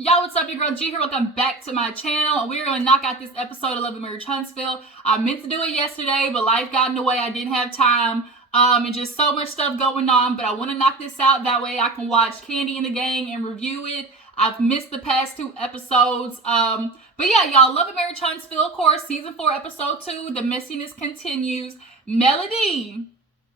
Y'all, what's up? Your girl G here. Welcome back to my channel. We're going to knock out this episode of Love and Marriage Huntsville. I meant to do it yesterday, but life got in the way. I didn't have time. And just so much stuff going on. But I want to knock this out. That way I can watch Candy and the Gang and review it. I've missed the past 2 episodes. But yeah, y'all, Love and Marriage Huntsville, of course, season 4, episode 2. The messiness continues. Melody,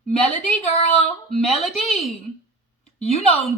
girl. Melody. You know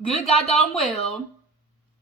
good goddamn well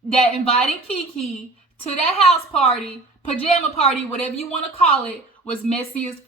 that inviting Kiki to that house party, pajama party, whatever you want to call it, was messy as,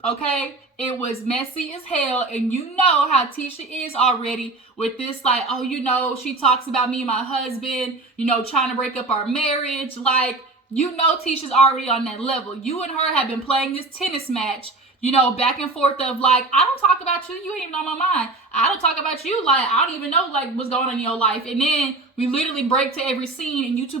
okay? It was messy as hell, and you know how Tisha is already with this, like, oh, you know, she talks about me and my husband, you know, trying to break up our marriage. Like, you know Tisha's already on that level. You and her have been playing this tennis match, you know, back and forth of like, I don't talk about you. You ain't even on my mind. I don't talk about you. Like, I don't even know like what's going on in your life. And then we literally break to every scene and you two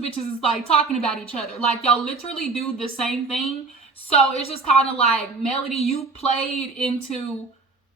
bitches is like talking about each other. Like, y'all literally do the same thing. So it's just kind of like, Melody, you played into,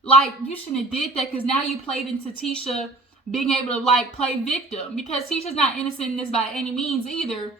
like, you shouldn't have did that because now you played into Tisha being able to like play victim, because Tisha's not innocent in this by any means either.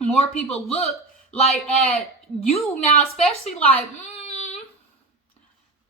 More people look like at you now, especially like,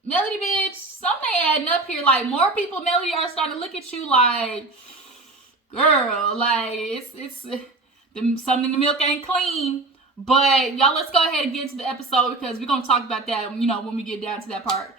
Melody, bitch, something adding up here. Like, more people, Melody, are starting to look at you like, girl, like, it's something in the milk ain't clean. But, y'all, let's go ahead and get into the episode because we're going to talk about that, you know, when we get down to that part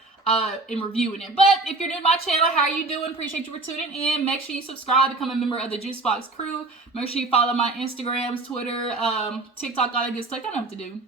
in reviewing it. But if you're new to my channel, how are you doing? Appreciate you for tuning in. Make sure you subscribe, become a member of the Juice Box crew. Make sure you follow my Instagrams, Twitter, TikTok, all that good stuff. I know what to do.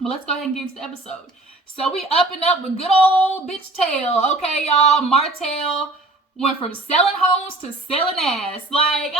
But let's go ahead and get into the episode. So we up and up with good old bitch tail. Okay, y'all. Martell went from selling homes to selling ass. Like,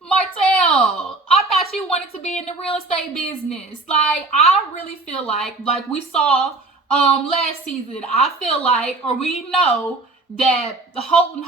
Martell, I thought you wanted to be in the real estate business. Like, I really feel like we saw last season, I feel like, or we know that the Holt,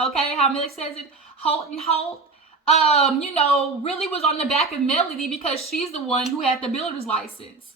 okay, how Millie says it, Holt, you know, really was on the back of Melody because she's the one who had the builder's license.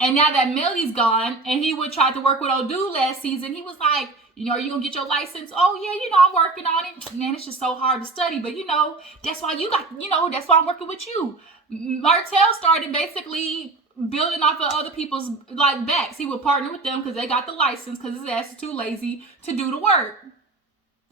And now that Melody's gone, and he would try to work with old dude last season, he was like, you know, are you going to get your license? Oh, yeah, you know, I'm working on it. Man, it's just so hard to study. But, you know, that's why that's why I'm working with you. Martell started basically building off of other people's, like, backs. He would partner with them because they got the license because his ass is too lazy to do the work.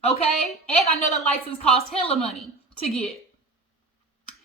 Okay? And I know that license cost hella money to get.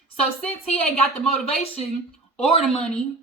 So since he ain't got the motivation or the money,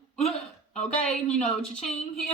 okay, you know, cha-ching, he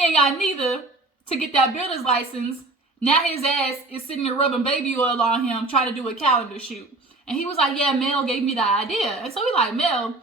ain't got neither to get that builder's license. Now his ass is sitting there rubbing baby oil on him, trying to do a calendar shoot. And he was like, yeah, Mel gave me the idea. And so we like, Mel,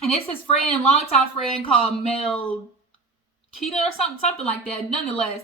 and it's his friend, longtime friend called Mel Keita or something like that. Nonetheless,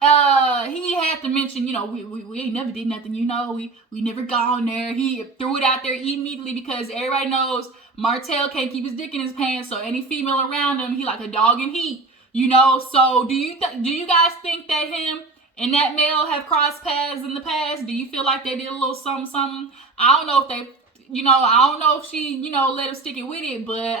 he had to mention, you know, we ain't never did nothing, you know, we never gone there. He threw it out there immediately because everybody knows Martell can't keep his dick in his pants, so any female around him, he like a dog in heat, you know. So do you guys think that him and that male have crossed paths in the past? Do you feel like they did a little something? I don't know if they, you know, I don't know if she, you know, let him stick it with it, but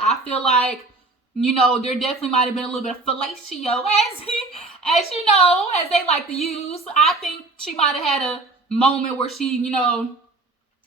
I feel like, you know, there definitely might have been a little bit of fellatio, as you know, as they like to use. I think she might have had a moment where she, you know,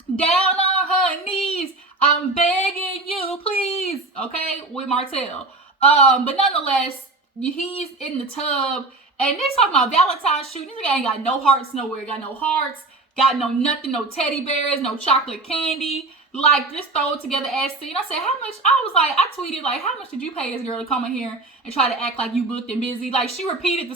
down on her knees, I'm begging you, please, okay, with Martell. But nonetheless, he's in the tub, and they're talking about Valentine's shoot. This guy ain't got no hearts nowhere. Got no hearts, got no nothing, no teddy bears, no chocolate candy. Like, just throw it together as scene. I said, how much? I tweeted, like, how much did you pay this girl to come in here and try to act like you booked and busy? Like, she repeated the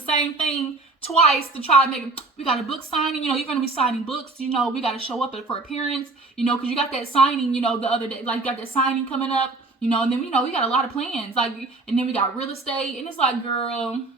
same thing twice to try to make it, we got a book signing, you know, you're going to be signing books, you know, we got to show up for appearance, you know, because you got that signing, you know, the other day, like, you got that signing coming up, you know, and then, you know, we got a lot of plans, like, and then we got real estate, and it's like, girl,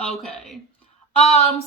okay.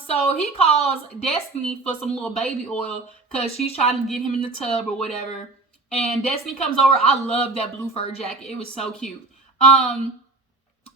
So he calls Destiny for some little baby oil because she's trying to get him in the tub or whatever. And Destiny comes over. I love that blue fur jacket. It was so cute. But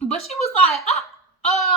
she was like,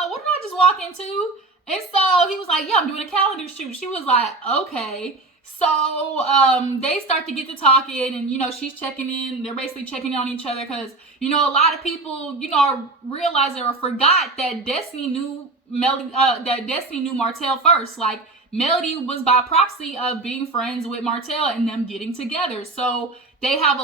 what did I just walk into? And so he was like, yeah, I'm doing a calendar shoot. She was like, okay. So they start to get to talking, and, you know, she's checking in. They're basically checking in on each other because, you know, a lot of people, you know, realized or forgot that Destiny knew that Destiny knew Martell first. Like, Melody was by proxy of being friends with Martell and them getting together. So they have a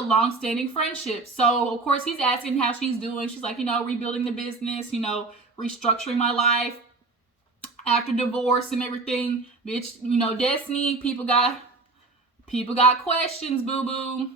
long-standing friendship. So, of course, he's asking how she's doing. She's like, rebuilding the business, restructuring my life after divorce and everything. Bitch, Destiny, people got questions, boo-boo.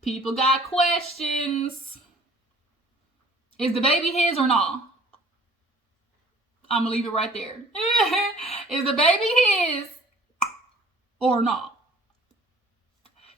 People got questions. Is the baby his or not? I'm gonna leave it right there. Is the baby his or not?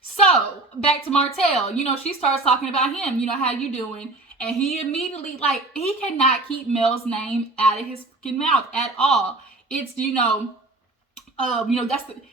So, back to Martell. She starts talking about him. How you doing? And he immediately, he cannot keep Mel's name out of his fucking mouth at all. It's,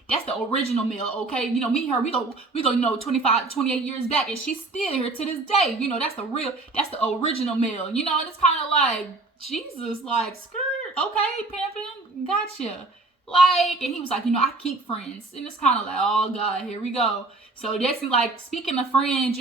that's the original Mel, okay? Me and her, we go 25, 28 years back, and she's still here to this day. That's the original Mel. And it's kind of like, Jesus, like, skirt, okay, pimping, gotcha. And he was like, I keep friends. And it's kind of like, oh, God, here we go. So Destiny, speaking of friends,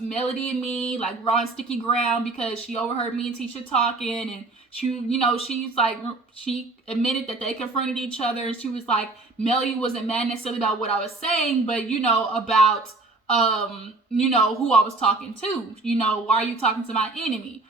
Melody and me, we're on sticky ground because she overheard me and Tisha talking. And she, she's like, she admitted that they confronted each other. And she was like, Melody wasn't mad necessarily about what I was saying, but, about, who I was talking to. Why are you talking to my enemy?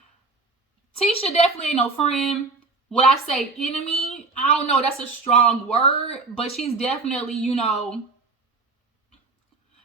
Tisha definitely ain't no friend. Would I say enemy? I don't know. That's a strong word, but she's definitely,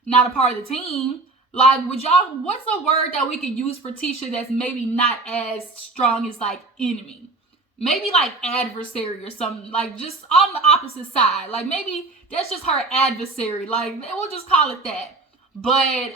not a part of the team. What's a word that we could use for Tisha that's maybe not as strong as enemy? Maybe adversary or something, just on the opposite side. Maybe that's just her adversary. We'll just call it that. But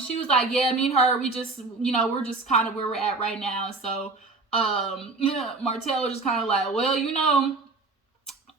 she was like, yeah, me and her, we just, we're just kind of where we're at right now. So Martell was just kind of like, well,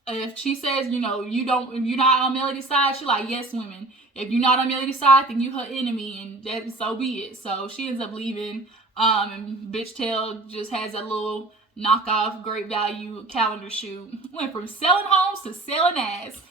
if she says, if you're not on Melody's side, she like, yes, women. If you're not on Melody's side, then you her enemy, and so be it. So she ends up leaving. And Bitch Tail just has that little knockoff, great value calendar shoot. Went from selling homes to selling ass.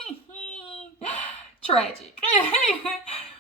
Tragic.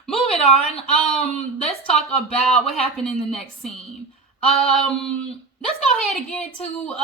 Moving on. Let's talk about what happened in the next scene. Let's go ahead and get into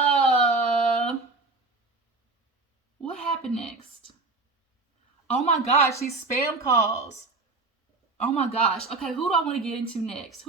what happened next. Oh my gosh, these spam calls. Oh my gosh. Okay, who do I want to get into next?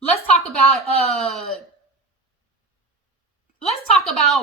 Let's talk about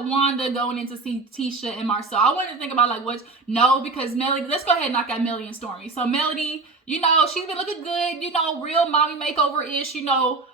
Wanda going in to see Tisha and Marcel. I wanted to think about because Melody, let's go ahead and knock out Melody and Stormi. So Melody, she's been looking good, real mommy makeover-ish,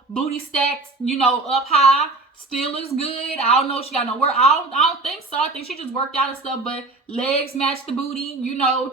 booty stacked, up high, still looks good. I don't know if she got no work. I don't think so. I think she just worked out and stuff, but legs match the booty,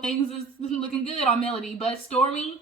things is looking good on Melody. But Stormi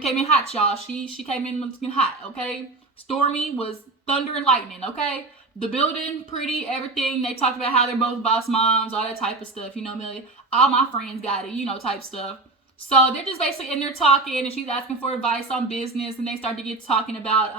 came in hot, y'all. She came in looking hot, okay? Stormi was thunder and lightning, okay? The building, pretty, everything. They talked about how they're both boss moms, all that type of stuff, Melody. All my friends got it, type stuff. So they're just basically in there talking, and she's asking for advice on business, and they start to get talking about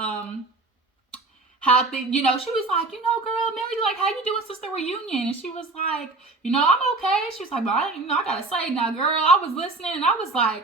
how things, she was like, girl, Melody, how you doing, sister reunion? And she was like, I'm okay. She was like, but I gotta say now, girl, I was listening, and I was like,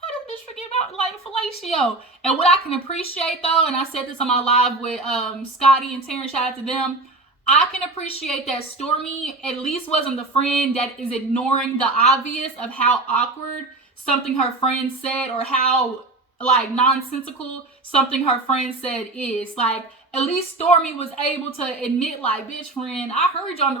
how did this forget about fellatio? And what I can appreciate though, and I said this on my live with Scotty and Terrence, shout out to them. I can appreciate that Stormi at least wasn't the friend that is ignoring the obvious of how awkward something her friend said, or how nonsensical something her friend said is. At least Stormi was able to admit, bitch friend, I heard you on the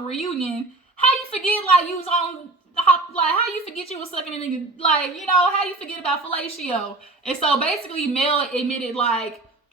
reunion. How you forget you was on how you forget you was sucking a nigga, how you forget about fellatio? And so basically Mel admitted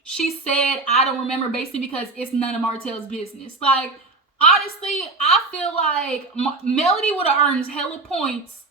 she said, I don't remember, basically because it's none of Martell's business. Honestly, I feel like Melody would have earned hella points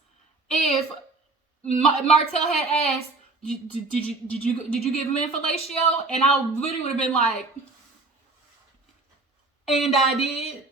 if Martell had asked, did you give him in fellatio? And I literally would have been like, and I did.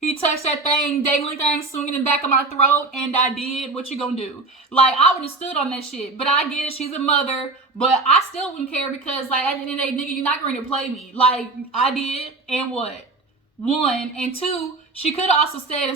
He touched that thing, dangling thing, swinging in the back of my throat, and I did. What you gonna do? I would have stood on that shit. But I get it, she's a mother, but I still wouldn't care because, at the end of the day, nigga, you're not going to play me. I did, and what? One, and two, she could have also said,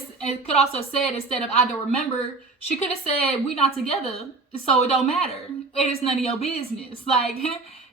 instead of I don't remember, she could have said, we not together, so it don't matter. It is none of your business.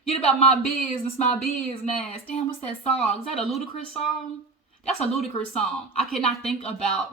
Get about my business, my business. Damn, what's that song? Is that a Ludacris song? That's a Ludacris song. I cannot think about.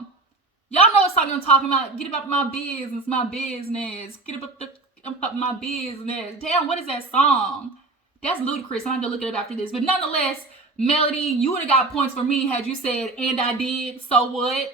Y'all know what song I'm talking about. Get about my business, my business. Get about my business. Damn, what is that song? That's Ludacris. I have to look it up after this. But nonetheless, Melody, you would have got points for me had you said, and I did, so what?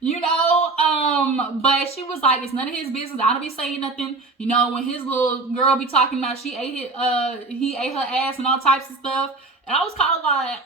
You know, but she was like, it's none of his business. I don't be saying nothing. You know, when his little girl be talking about he ate her ass and all types of stuff. And I was kind of like,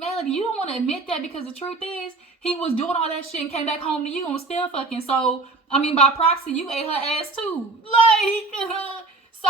Melody, you don't want to admit that, because the truth is, he was doing all that shit and came back home to you and was still fucking. So, I mean, by proxy, you ate her ass too. Like, so,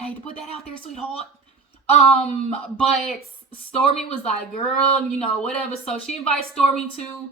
I hate to put that out there, sweetheart. But Stormi was like, girl, you know, whatever. So she invites Stormi to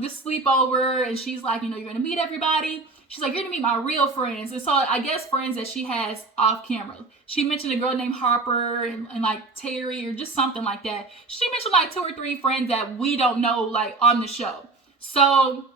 this sleepover, and she's like, you know, you're gonna meet everybody. She's like, you're gonna meet my real friends. And so I guess friends that she has off camera. She mentioned a girl named Harper and like Terry or just something like that. She mentioned like 2 or 3 friends that we don't know, like, on the show. So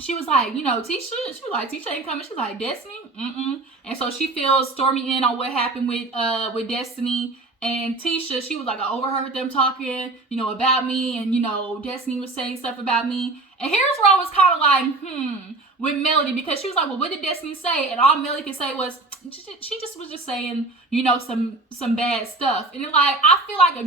she was like, you know, Tisha. She was like, Tisha ain't coming. She was like, Destiny? And so she fills Stormi in on what happened with Destiny and Tisha. She was like, I overheard them talking, you know, about me, and, you know, Destiny was saying stuff about me. And here's where I was kind of like, with Melody, because she was like, well, what did Destiny say? And all Melody could say was, she just was just saying, you know, some bad stuff. And then, like, I feel like if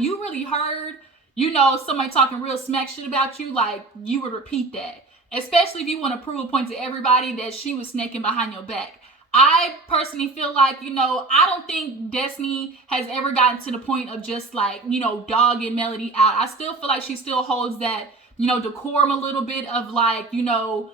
you really heard, you know, somebody talking real smack shit about you, like, you would repeat that. Especially if you want to prove a point to everybody that she was snaking behind your back. I personally feel like, you know, I don't think Destiny has ever gotten to the point of just, like, you know, dogging Melody out. I still feel like she still holds that, you know, decorum a little bit of, like, you know,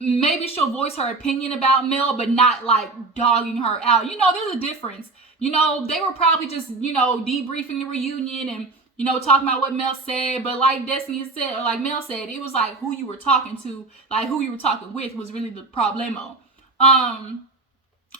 maybe she'll voice her opinion about Mel, but not, like, dogging her out. You know, there's a difference. You know, they were probably just, you know, debriefing the reunion and, you know, talking about what Mel said, but like Destiny said, or like Mel said, it was like who you were talking to, like who you were talking with was really the problemo.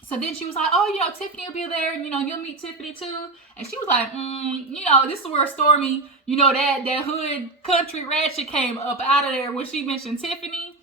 So then she was like, oh, you know, Tiffany will be there, and, you know, you'll meet Tiffany too. And she was like, you know, this is where Stormi, you know, that hood country ratchet came up out of there when she mentioned Tiffany.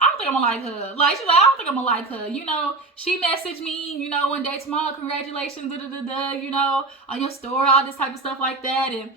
I don't think I'm gonna like her. Like, she's like, I don't think I'm gonna like her. You know, she messaged me, you know, one day, tomorrow, congratulations, you know, on your store, all this type of stuff like that. And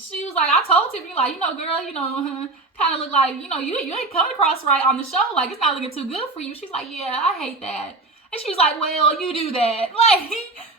she was like, I told Tiffany, like, you know, girl, you know, kind of look like, you know, you ain't coming across right on the show. Like, it's not looking too good for you. She's like, yeah, I hate that. And she was like, well, you do that. Like,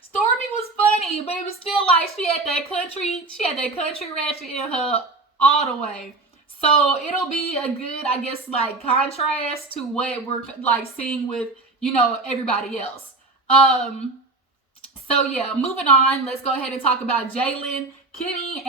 Stormi was funny, but it was still like she had that country ratchet in her all the way. So it'll be a good, I guess, like, contrast to what we're, like, seeing with, you know, everybody else. So yeah, moving on. Let's go ahead and talk about Jalen. Kimmy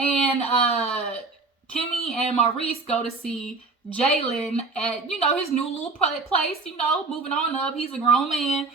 and Maurice go to see Jalen at, you know, his new little place, you know, moving on up. He's a grown man.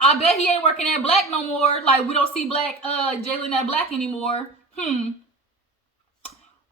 I bet he ain't working at Black no more. Like, we don't see Jalen at Black anymore.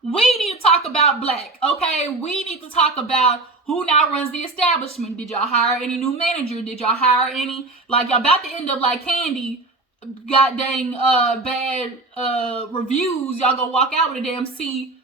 We need to talk about Black, okay? We need to talk about who now runs the establishment. Did y'all hire any new manager? Did y'all hire any, like, y'all about to end up like Candy, god dang bad reviews. Y'all gonna walk out with a damn C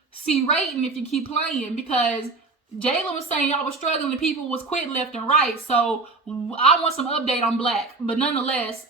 rating if you keep playing, because Jalen was saying y'all was struggling and people was quitting left and right. So I want some update on Black. But nonetheless,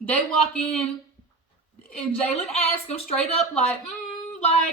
they walk in and Jalen asks him straight up, like,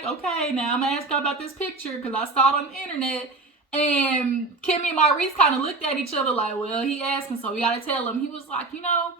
okay, now I'm gonna ask y'all about this picture because I saw it on the internet. And Kimmy and Maurice kind of looked at each other like, well, he asked him, so we gotta tell him. He was like, you know,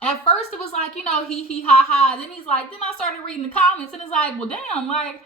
at first it was like, you know, he ha ha. Then he's like, then I started reading the comments and it's like, well, damn, like,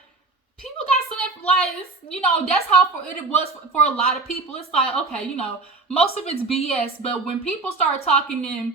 people got some, like, you know, that's how it was for a lot of people. It's like, okay, you know, most of it's BS, but when people start talking in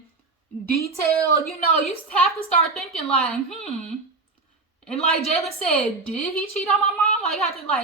detail, you know, you have to start thinking like, And like Jalen said, did he cheat on my mom? I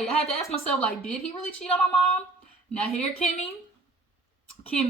had to ask myself, like, did he really cheat on my mom? Now here, Kimmy,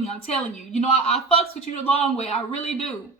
I'm telling you, you know, I fucks with you the long way. I really do.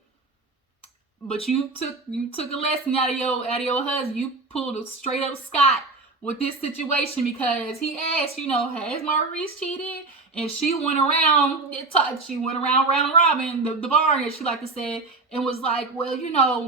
But you took a lesson out of your husband. You pulled a straight up Scott with this situation, because he asked, you know, has Maurice cheated? And she went around, round robin, the barn, as she like to say, and was like, well,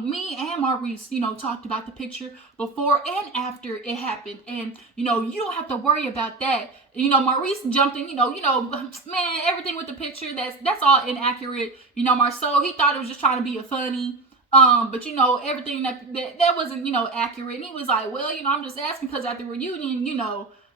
me and Maurice, talked about the picture before and after it happened. And, you don't have to worry about that. Maurice jumped in, man, everything with the picture, that's all inaccurate. Marceau, he thought it was just trying to be a funny. But everything that wasn't, accurate. And he was like, well, I'm just asking because at the reunion,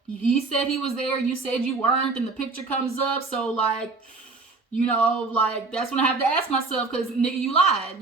he said he was there, you said you weren't, and the picture comes up. So like, that's when I have to ask myself, because nigga, you lied.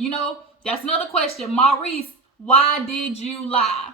That's another question. Maurice, why did you lie?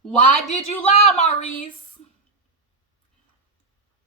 Why did you lie, Maurice?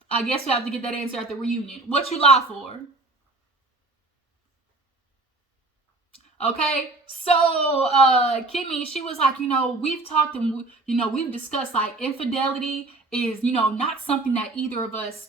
I guess we have to get that answer at the reunion. What you lie for? Okay, so Kimmy, she was like, we've talked and we've discussed like infidelity is not something that either of us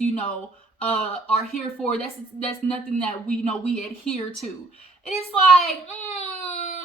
are here for. That's nothing that we adhere to. And it's like,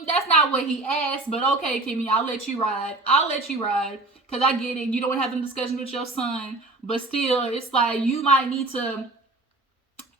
that's not what he asked, but okay, Kimmy, I'll let you ride because I get it. You don't want to have them discussions with your son, but still, it's like you might need to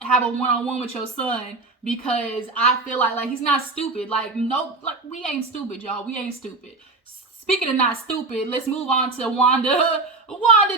have a one-on-one with your son. Because I feel like he's not stupid. We ain't stupid, y'all. We ain't stupid. Speaking of not stupid, let's move on to Wanda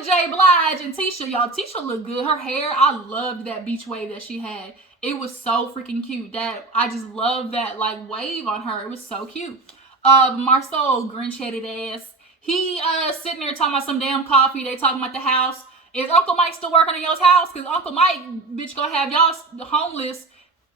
J. Blige and Tisha. Y'all, Tisha looked good. Her hair, I loved that beach wave that she had. It was so freaking cute. I just love that wave on her. It was so cute. Marceau, Grinch-headed ass. He sitting there talking about some damn coffee. They talking about the house. Is Uncle Mike still working on y'all's house? Because Uncle Mike, bitch, gonna have y'all homeless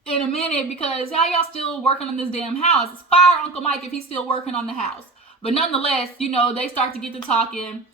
in a minute, because how y'all still working on this damn house? It's fire Uncle Mike if he's still working on the house. But nonetheless, they start to get to talking.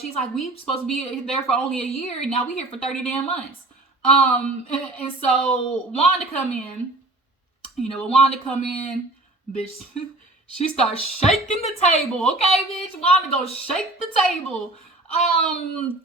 She's like, we supposed to be there for only a year, and now we here for 30 damn months. And so Wanda come in. When Wanda come in, bitch, she starts shaking the table. Okay, bitch, Wanda go shake the table.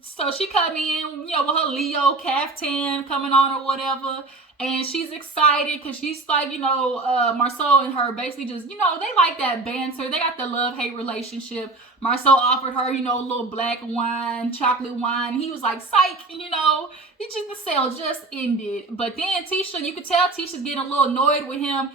So she come in, with her Leo caftan coming on or whatever, and she's excited because she's like, Marceau and her basically just, they like that banter. They got the love-hate relationship. Marceau offered her, a little black wine, chocolate wine. He was like, psych, and the sale just ended. But then Tisha, you could tell Tisha's getting a little annoyed with him,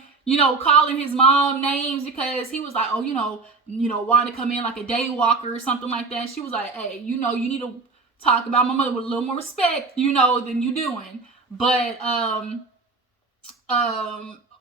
calling his mom names, because he was like, oh, Wanda come in like a day walker or something like that. She was like, hey, you need to talk about my mother with a little more respect, than you doing. But,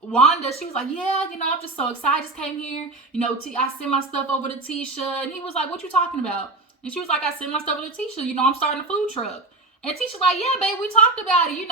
Wanda, she was like, yeah, I'm just so excited. I just came here, I sent my stuff over to Tisha. And he was like, what you talking about? And she was like, I sent my stuff over to Tisha. I'm starting a food truck. And Tisha's like, yeah, babe, we talked about it,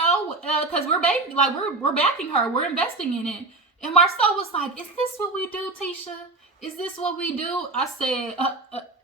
because we're backing her. We're investing in it. And Marceau was like, is this what we do, Tisha? Is this what we do? I said,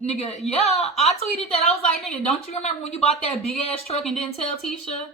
nigga, yeah. I tweeted that. I was like, nigga, don't you remember when you bought that big ass truck and didn't tell Tisha?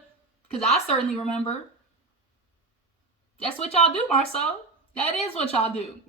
Because I certainly remember. That's what y'all do, Marceau. That is what y'all do.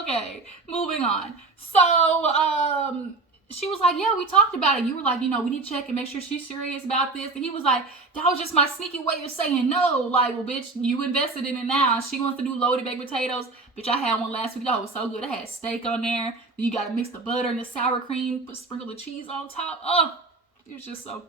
Okay, moving on. So, she was like, yeah, we talked about it. You were like, we need to check and make sure she's serious about this. And he was like, that was just my sneaky way of saying no. Like, well, bitch, you invested in it now. She wants to do loaded baked potatoes. Bitch, I had one last week. Oh, it was so good. I had steak on there. Then you got to mix the butter and the sour cream, sprinkle the cheese on top. Oh, it was just so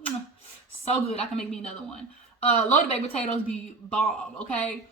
good. I can make me another one. Loaded baked potatoes be bomb, okay?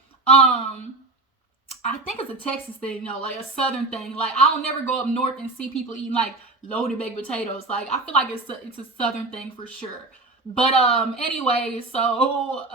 I think it's a Texas thing, like a Southern thing. Like, I don't never go up north and see people eating loaded baked potatoes. Like, I feel like it's a Southern thing for sure. But anyway, so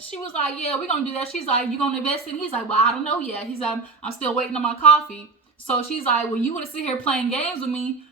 she was like, yeah, we're gonna do that. She's like, you gonna invest in? He's like, well, I don't know yet. He's like, I'm still waiting on my coffee. So she's like, well, you want to sit here playing games with me,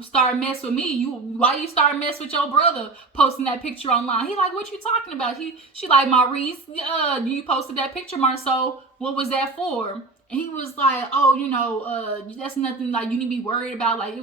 start mess with me. Why you start mess with your brother posting that picture online? He like, what you talking about? She like, Maurice, you posted that picture, Marceau. What was that for? And he was like, oh, that's nothing you need to be worried about. Like,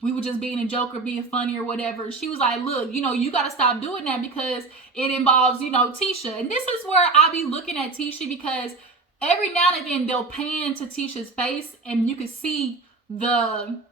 we were just being a joke or being funny or whatever. She was like, look, you got to stop doing that because it involves, Tisha. And this is where I be looking at Tisha, because every now and again they'll pan to Tisha's face and you can see the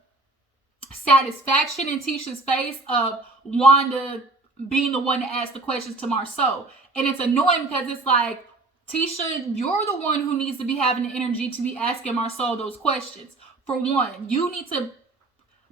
satisfaction in Tisha's face of Wanda being the one to ask the questions to Marceau. And it's annoying because it's like, Tisha, you're the one who needs to be having the energy to be asking Marceau those questions. For one, you need to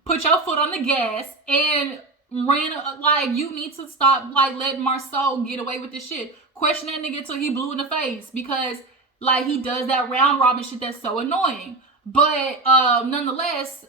put your foot on the gas and like, you need to stop, like, letting Marceau get away with this shit. Question that nigga till he blue in the face, because, like, he does that round robin shit that's so annoying. But, nonetheless,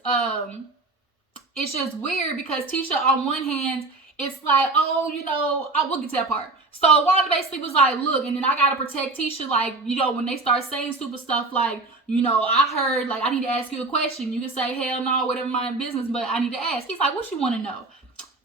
it's just weird because Tisha, on one hand, it's like, oh, you know, I will get to that part. So Wanda basically was like, look, and then I gotta protect Tisha, like, you know, when they start saying stupid stuff like, you know, I heard, like, I need to ask you a question. You can say, hell no, whatever, my business, but I need to ask. He's like, what you want to know?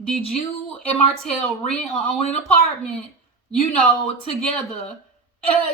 Did you and Martell rent or own an apartment, you know, together?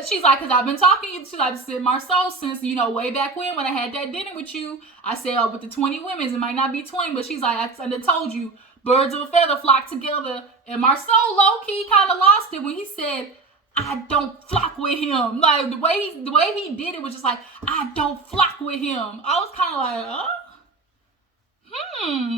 She's like, because I've been talking to you. She's like, said Marceau, since, you know, way back when I had that dinner with you. I said, oh, with the 20 women, it might not be 20, but she's like, I told you, birds of a feather flock together. And Marceau low-key kind of lost it when he said, I don't flock with him. Like, the way he did it was just like, I don't flock with him. I was kind of like,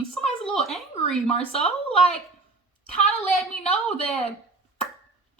somebody's a little angry, Marceau. Like, kind of let me know that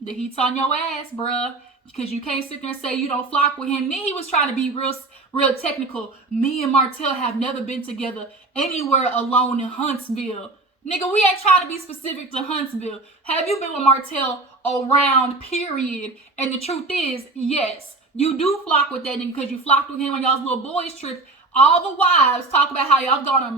the heat's on your ass, bruh. Because you can't sit there and say you don't flock with him. Then he was trying to be real technical. Me and Martell have never been together anywhere alone in Huntsville. Nigga, we ain't trying to be specific to Huntsville. Have you been with Martell around, period? And the truth is, yes, you do flock with that nigga because you flocked with him on y'all's little boys trip. All the wives talk about how y'all gone on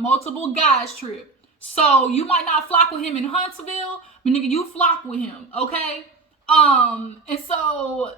multiple guys trip. So you might not flock with him in Huntsville, but nigga, you flock with him, okay? And so,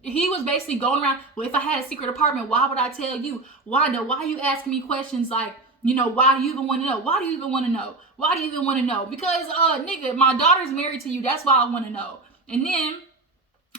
he was basically going around, well, if I had a secret apartment, why would I tell you? Why are you asking me questions like, you know, why do you even want to know? Why do you even want to know? Why do you even want to know? Because, nigga, my daughter's married to you. That's why I want to know. And then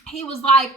he was like,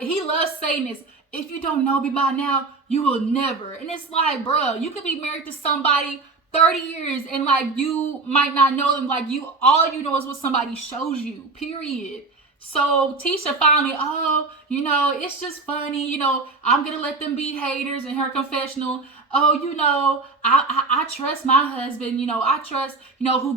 he loves saying this. If you don't know me by now, you will never. And it's like, bro, you could be married to somebody 30 years and like you might not know them. Like all you know is what somebody shows you, period. So Tisha finally, oh, you know, it's just funny, you know, I'm gonna let them be haters. In her confessional, oh, you know, I trust my husband, you know, I trust, you know, who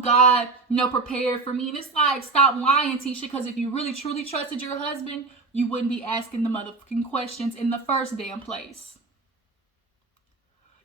God, you know, prepared for me. And it's like, stop lying, Tisha, because if you really truly trusted your husband, you wouldn't be asking the motherfucking questions in the first damn place.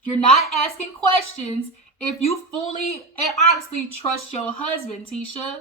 You're not asking questions if you fully and honestly trust your husband, Tisha.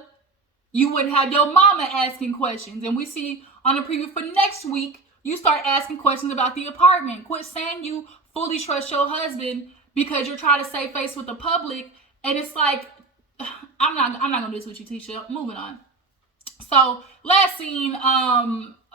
You wouldn't have your mama asking questions. And we see on the preview for next week, you start asking questions about the apartment. Quit saying you fully trust your husband because you're trying to save face with the public. And it's like, I'm not gonna do this with you, Tisha. Moving on. So last scene,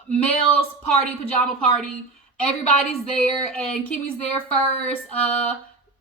Mel's party, pajama party. Everybody's there and Kimmy's there first.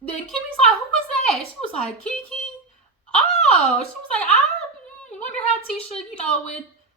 Then Kimmy's like, who was that? She was like, Kiki. Oh, she was like, I wonder how Tisha, you know,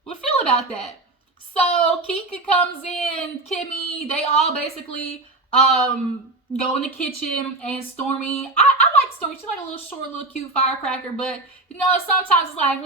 would feel about that. So Kiki comes in, Kimmy, they all basically go in the kitchen, and Stormi, I like Stormi. She's like a little short, little cute firecracker, but you know, sometimes it's like,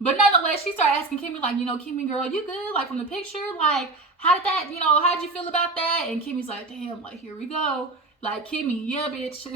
But nonetheless, she started asking Kimmy, like, you know, Kimmy girl, you good? Like from the picture, like, how did that, you know, how'd you feel about that? And Kimmy's like, damn, like, here we go. Like, Kimmy, yeah, bitch.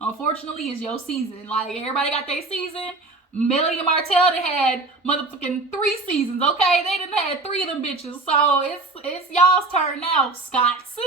Unfortunately, it's your season. Like, everybody got their season. Melody and Martell, they had motherfucking 3 seasons, okay? They didn't have 3 of them bitches. So, it's y'all's turn now, Scots.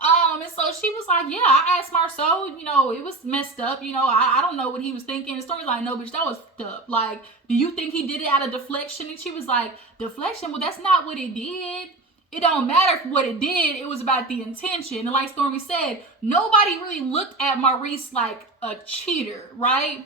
And so she was like, yeah, I asked Marceau, you know, it was messed up. You know, I don't know what he was thinking. The Stormi's like, no, bitch, that was fucked up. Like, do you think he did it out of deflection? And she was like, deflection? Well, that's not what it did. It don't matter what it did. It was about the intention. And like Stormi said, nobody really looked at Maurice like a cheater, right?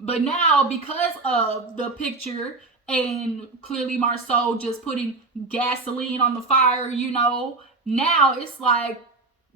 But now, because of the picture and clearly Marceau just putting gasoline on the fire, you know, now it's like,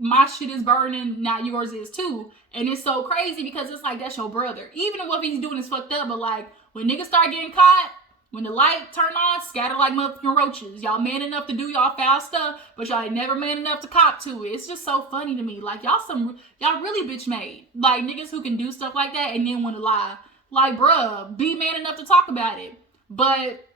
my shit is burning, now yours is too. And it's so crazy because it's like, that's your brother. Even if what he's doing is fucked up, but like, when niggas start getting caught, when the light turn on, scatter like motherfucking roaches. Y'all man enough to do y'all foul stuff, but y'all ain't never man enough to cop to it. It's just so funny to me. Like, y'all really bitch made. Like, niggas who can do stuff like that and then want to lie. Like, bruh, be man enough to talk about it. But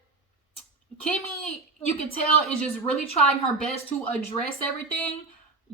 Kimmy, you can tell, is just really trying her best to address everything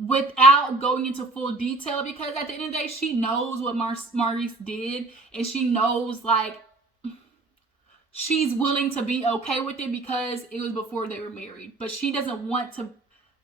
without going into full detail, because at the end of the day, she knows what Maurice did, and she knows, like, she's willing to be okay with it because it was before they were married. But she doesn't want to,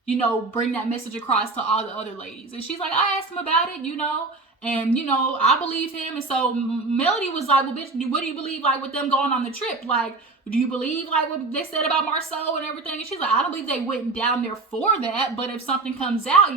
you know, bring that message across to all the other ladies. And she's like, I asked him about it, you know, And, I believe him. And so Melody was like, well, bitch, what do you believe, like, with them going on the trip? Like, do you believe, like, what they said about Marceau and everything? And she's like, I don't believe they went down there for that. But if something comes out,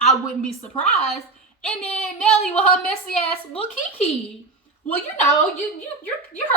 I wouldn't be surprised. And then Melody with her messy ass, well, Kiki. Well, you're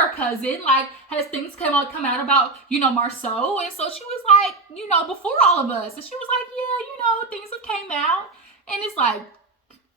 her cousin. Like, has things come out about, Marceau? And so she was like, before all of us. And she was like, yeah, things have came out. And it's like,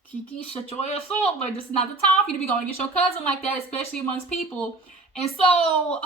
Kiki, shut your ass up. Like, this is not the time for you to be going against your cousin like that, especially amongst people. And so,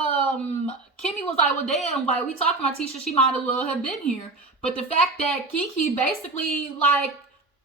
Kimmy was like, well, damn, like, we talking about Tisha, she might as well have been here. But the fact that Kiki basically, like,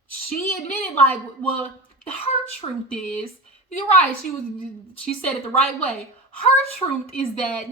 she admitted, like, well, her truth is, you're right, she said it the right way. Her truth is that,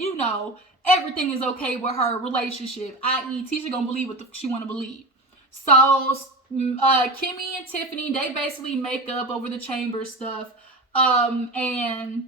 everything is okay with her relationship, i.e. Tisha gonna believe what she want to believe. So, Kimmy and Tiffany, they basically make up over the chamber stuff. And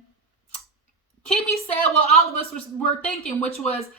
Kimmy said what all of us were thinking, which was,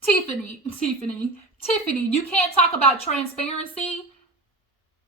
Tiffany, you can't talk about transparency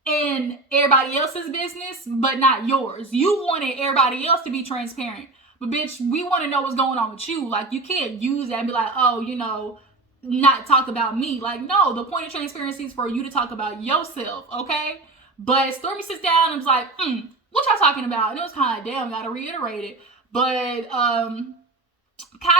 in everybody else's business, but not yours. You wanted everybody else to be transparent. But bitch, we want to know what's going on with you. Like, you can't use that and be like, oh, not talk about me. Like, no, the point of transparency is for you to talk about yourself, okay? But Stormi sits down and was like, what y'all talking about? And it was kind of, damn, gotta reiterate it. But kind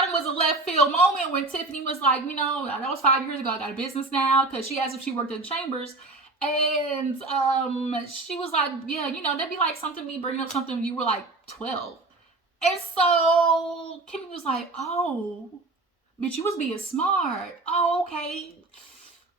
of was a left field moment when Tiffany was like, that was 5 years ago, I got a business now, because she asked if she worked in chambers. And she was like, yeah, that'd be like something, me bringing up something when you were like 12. And so Kimmy was like, oh, bitch, you was being smart. Oh, okay.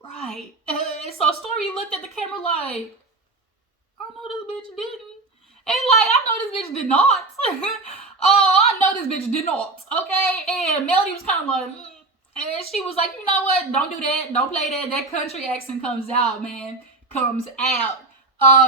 Right. And so Stormi looked at the camera like, I know this bitch didn't. And like, I know this bitch did not. I know this bitch did not. Okay. And Melody was kind of like, and she was like, you know what? Don't do that. Don't play that. That country accent comes out, man. Comes out.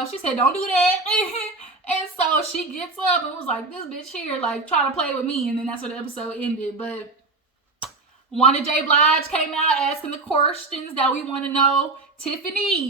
She said, don't do that. And so she gets up and was like, this bitch here, like, trying to play with me. And then that's where the episode ended. But Wanda J. Blige came out asking the questions that we want to know. Tisha,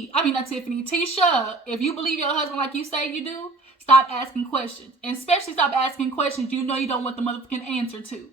if you believe your husband like you say you do, stop asking questions. And especially stop asking questions you don't want the motherfucking answer to.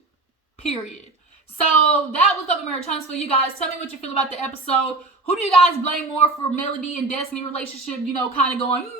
Period. So that was Double Marriage Huntsville. You guys, tell me what you feel about the episode. Who do you guys blame more for Melody and Destiny relationship, kind of going,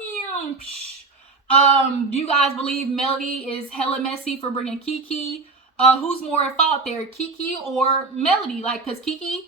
do you guys believe Melody is hella messy for bringing Kiki? Who's more at fault there, Kiki or Melody? Like, because Kiki,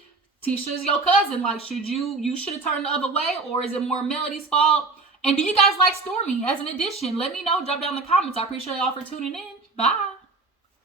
Tisha's your cousin. Like, you should have turned the other way, or is it more Melody's fault? And do you guys like Stormi as an addition? Let me know. Drop down in the comments. I appreciate y'all for tuning in. Bye.